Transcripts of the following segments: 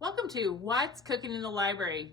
Welcome to What's Cooking in the Library.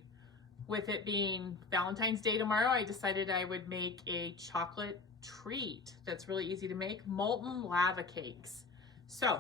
With it being Valentine's Day tomorrow, I decided I would make a chocolate treat that's really easy to make, molten lava cakes. So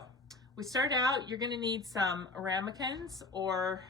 we start out, you're gonna need some ramekins, or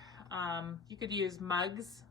you could use mugs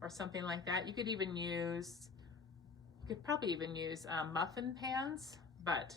or something like that. You could probably even use muffin pans, but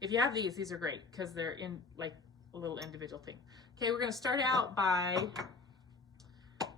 if you have these are great because they're in like a little individual thing. Okay, we're gonna start out by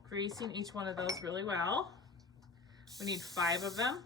greasing each one of those really well. We need 5 of them.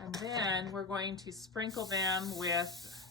And then we're going to sprinkle them with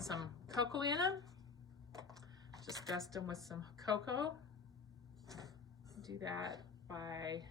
some cocoa in them. Just dust them with some cocoa. Do that by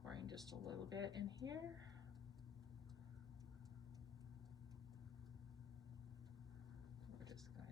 pouring just a little bit in here. We're just going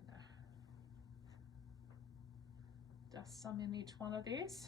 to dust some in each one of these.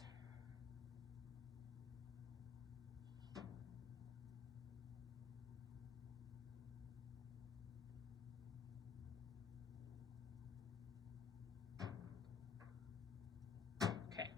Okay,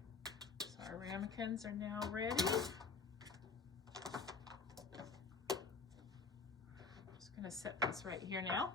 so our ramekins are now ready. Just gonna set this right here now.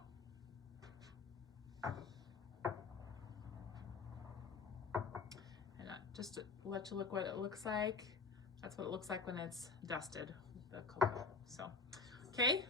And just to let you look what it looks like. That's what it looks like when it's dusted with the cocoa. So, okay.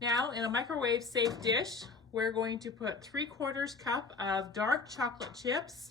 Now in a microwave safe dish, we're going to put 3/4 cup of dark chocolate chips.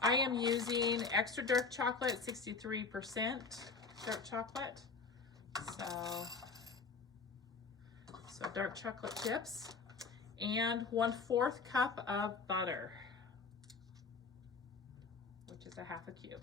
I am using extra dark chocolate, 63% dark chocolate. So dark chocolate chips, and 1/4 cup of butter, which is a 1/2 cube.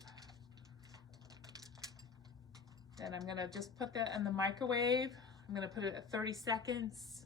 Then I'm gonna just put that in the microwave. I'm gonna put it at 30 seconds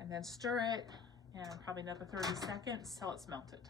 and then stir it, and probably another 30 seconds till it's melted.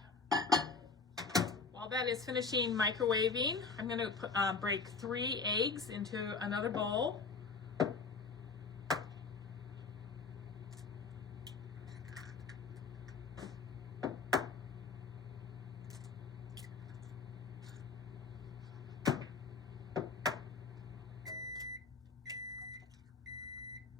While that is finishing microwaving, I'm gonna break 3 eggs into another bowl.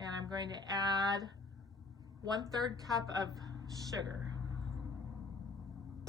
And I'm going to add 1/3 cup of sugar.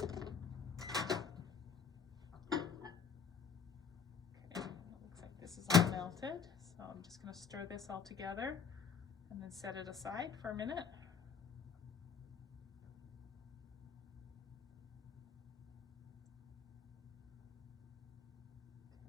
Okay, it looks like this is all melted. So I'm just going to stir this all together and then set it aside for a minute.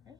Okay.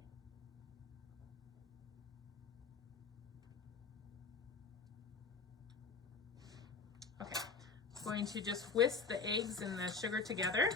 Okay, I'm going to just whisk the eggs and the sugar together.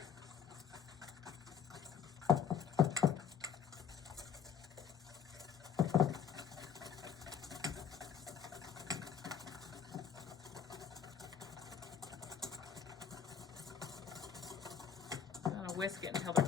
I'm going to whisk it until they're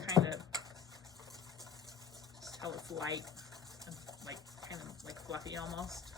until it's light and kind of like fluffy almost.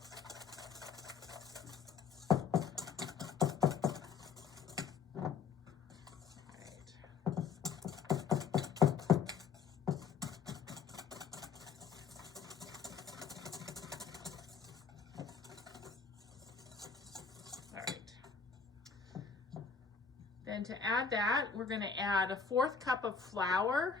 Then to add that, we're going to add 1/4 cup of flour.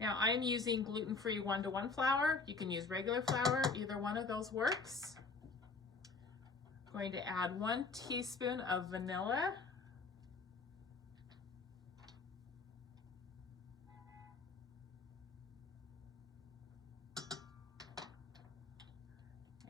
Now I'm using gluten-free 1-to-1 flour. You can use regular flour, either one of those works. I'm going to add 1 teaspoon of vanilla.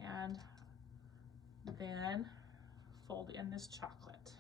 And then fold in this chocolate.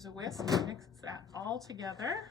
use a whisk, mix that all together.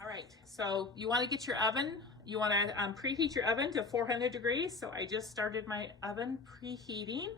All right, so you want to get your oven, you want to preheat your oven to 400 degrees. So I just started my oven preheating.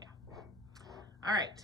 Yeah. All right,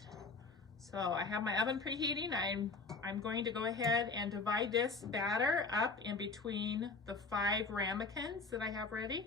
so I have my oven preheating. I'm going to go ahead and divide this batter up in between the 5 ramekins that I have ready.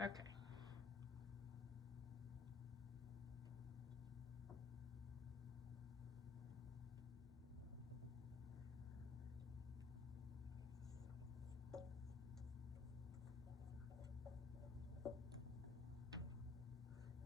Okay.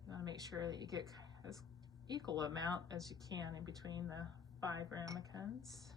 You want to make sure that you get as equal amount as you can in between the 5 ramekins.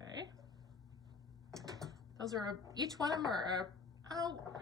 Okay. Those are, each one of them are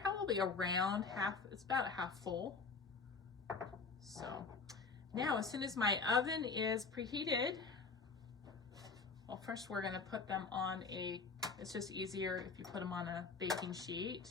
probably around half, it's about a half full. So now as soon as my oven is preheated, well, first we're going to put them on a, it's just easier if you put them on a baking sheet.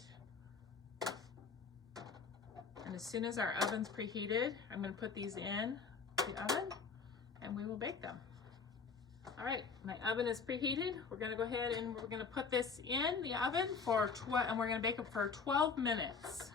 And as soon as our oven's preheated, I'm going to put these in the oven and we will bake them. All right, my oven is preheated. We're going to go ahead and we're going to put this in the oven for and we're going to bake it for 12 minutes.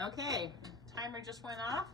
Okay, timer just went off.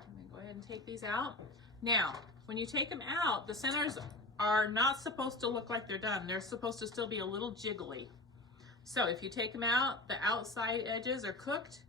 I'm going to go ahead and take these out. Now, when you take them out, the centers are not supposed to look like they're done. They're supposed to still be a little jiggly. So if you take them out, the outside edges are cooked,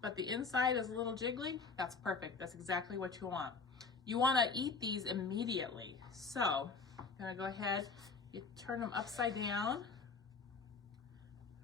but the inside is a little jiggly, that's perfect. That's exactly what you want. You want to eat these immediately. So I'm going to go ahead, you turn them upside down.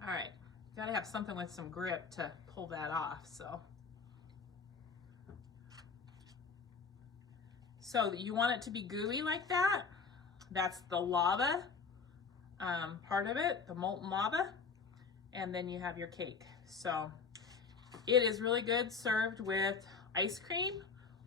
All right, you got to have something with some grip to pull that off. So you want it to be gooey like that. That's the lava part of it, the molten lava. And then you have your cake. So it is really good served with ice cream,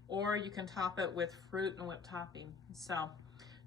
or you can top it with fruit and whipped topping. So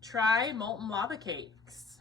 try molten lava cakes.